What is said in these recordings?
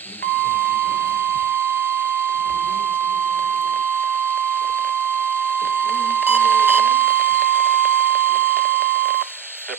The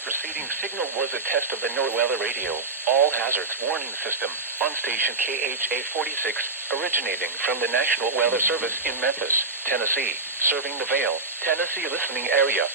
preceding signal was a test of the NOAA weather radio, all hazards warning system, on station KHA-46, originating from the National Weather Service in Memphis, Tennessee, serving the Vale, Tennessee listening area.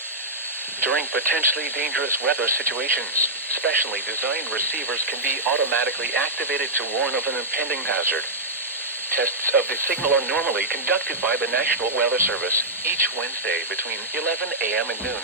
During potentially dangerous weather situations, specially designed receivers can be automatically activated to warn of an impending hazard. Tests of the signal are normally conducted by the National Weather Service, each Wednesday between 11 a.m. and noon.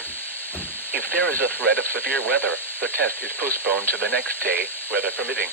If there is a threat of severe weather, the test is postponed to the next day, weather permitting.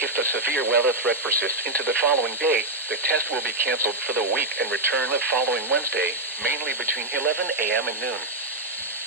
If the severe weather threat persists into the following day, the test will be canceled for the week and return the following Wednesday, mainly between 11 a.m. and noon.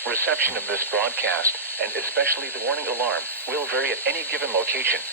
Reception of this broadcast, and especially the warning alarm, will vary at any given location.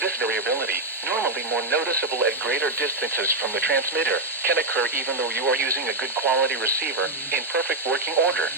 This variability, normally more noticeable at greater distances from the transmitter, can occur even though you are using a good quality receiver in perfect working order.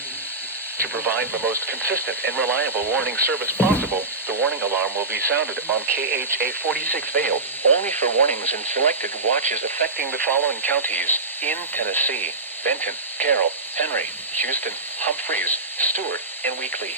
To provide the most consistent and reliable warning service possible, the warning alarm will be sounded on KHA-46 Vale, only for warnings in selected watches affecting the following counties: in Tennessee, Benton, Carroll, Henry, Houston, Humphreys, Stewart, and Weakley.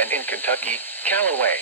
And in Kentucky, Callaway.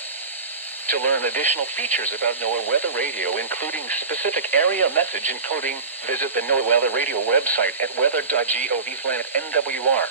To learn additional features about NOAA Weather Radio, including specific area message encoding, visit the NOAA Weather Radio website at weather.gov/NWR.